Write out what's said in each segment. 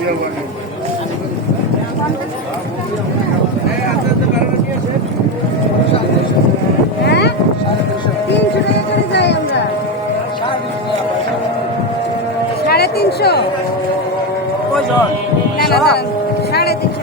350 না না 350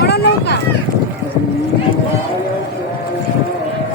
বড় নৌকা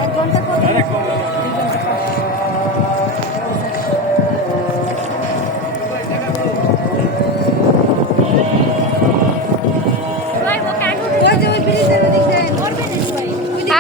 এক ঘন্টা পর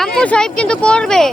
আম্মু সাহেব কিন্তু করবে।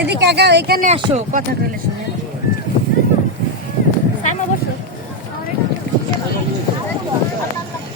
এদিকে আগাও, এখানে আসো, কথা কইলে শুনে।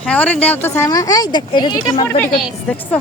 হ্যাঁ, ওরে নেও তো সাইমা। এই দেখ, এটা কি মাতবাড়ি করতেছ, দেখছো?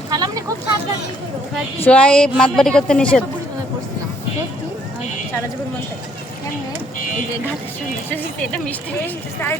সোয়াইব মাতবাড়ি করতে নিষেধ। সারা জীবন মন থাকে এই যে ঘাটের সঙ্গে এটা মিষ্টি মিষ্টি সাইড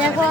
দেখো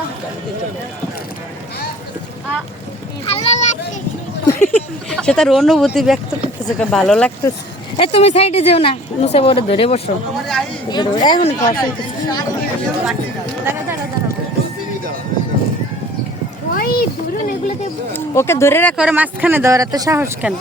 সে তার অনুভূতি ব্যক্ত করতেছে, ভালো লাগতেছে। এই তুমি সাইডে যেও না, মুসে বড় ধরে বসো। এখন ওকে ধরে রাখো, ওর মাঝখানে দেওয়ার এত সাহস কেন?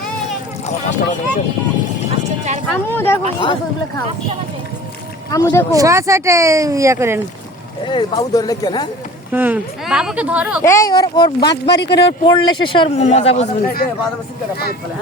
আম্মু দেখো এগুলো খাও। আম্মু দেখো সোয়া সাইডে ইয়া করেন। এই বাবু ধরলে কেন? হুম, বাবুকে ধরো এই ওর মাতবাড়ি করে ওর পড়লে শেষ, ওর মজা বুঝবে না।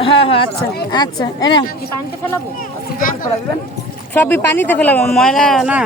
হ্যাঁ হ্যাঁ, আচ্ছা আচ্ছা, এনে পানিতে ফেলাবো। সবই পানিতে ফেলাবো, ময়লা না।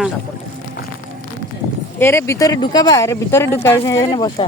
এর ভিতরে ঢুকাবা, এর ভিতরে ঢুকাবে, এখানে বসা।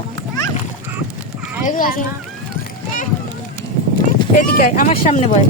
এদিকে আয়, আমার সামনে বয়,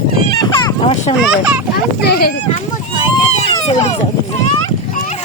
আমার সামনে বয়,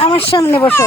আমার সামনে বসো।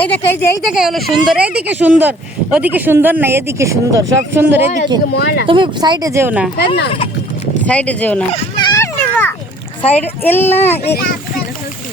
এই দেখো, এই যে এই জায়গায় হলো সুন্দর, এইদিকে সুন্দর, ওদিকে সুন্দর না, এদিকে সুন্দর, সব সুন্দর এদিকে। তুমি সাইডে যেও না, সাইডে যেও না, সাইডে এল না।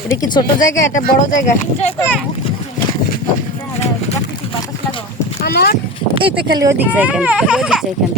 এটা কি ছোট জায়গা, এটা বড় জায়গা? আমার এইটা খালি ওদিক যাই কেন, ওদিক যাই কেন?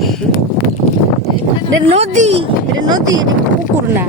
এটা নদী, এটা নদী, এটা পুকুর না।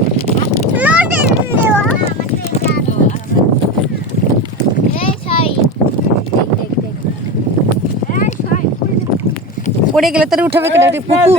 পড়ে গেলে তারা উঠাবে কেন? এটা পুকুর,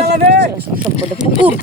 পুকুর।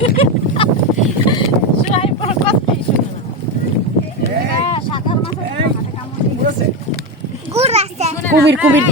কুমির, কুমির।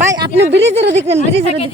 ভাই আপনি ব্রিজের ওদিক নেন, ব্রিজের ওদিক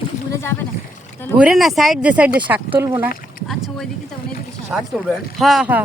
ঘুরে না, সাইড দিয়ে সাইড দিয়ে শাক তুলবো না। আচ্ছা ওইদিকে যাও, ওইদিকে শাক তুলবেন? হ্যাঁ হ্যাঁ,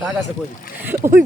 শাক আছে কই? ওই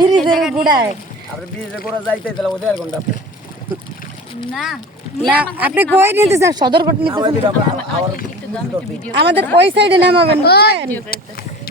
ব্রিজের গোড়ায়। আপনি বিজে করে যাইতে তাহলে ওদের 1 ঘন্টা আপনি না না, আপনি কই নিতে চান? সদরঘাট নিতে চান? আমাদের ওই সাইডে নামাবেন,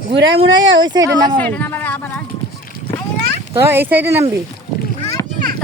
ঘুরাই মুড়াইয়া ওই সাইডে নামাবেন। আবার তো এই সাইডে নামবি,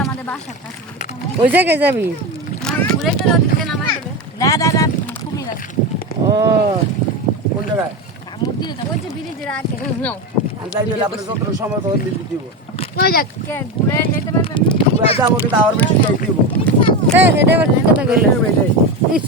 আমাদের বাসার কাছে ওই জায়গায় যাবি? ঘুরে তো ওদিকে নামাই দেবে। না না না কুমির আছে। ও কোন জায়গায়? মূর্তি তো ওই যে ব্রিজের আগে নাও আমি যাই দিলে আপনি যত সময় তো দিতে দিব। ওই যাক ঘুরে যেতে পারবেন। পুরা যাবো কিন্তু আবার বেশি যাই দিব। এই এটা আবার কি কথা কইলো? ইস,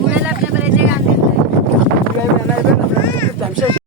ঘুরে লাগলে এবার এই জায়গা আনতে আপনি যাইবেন না, আপনি টাইম শেষ।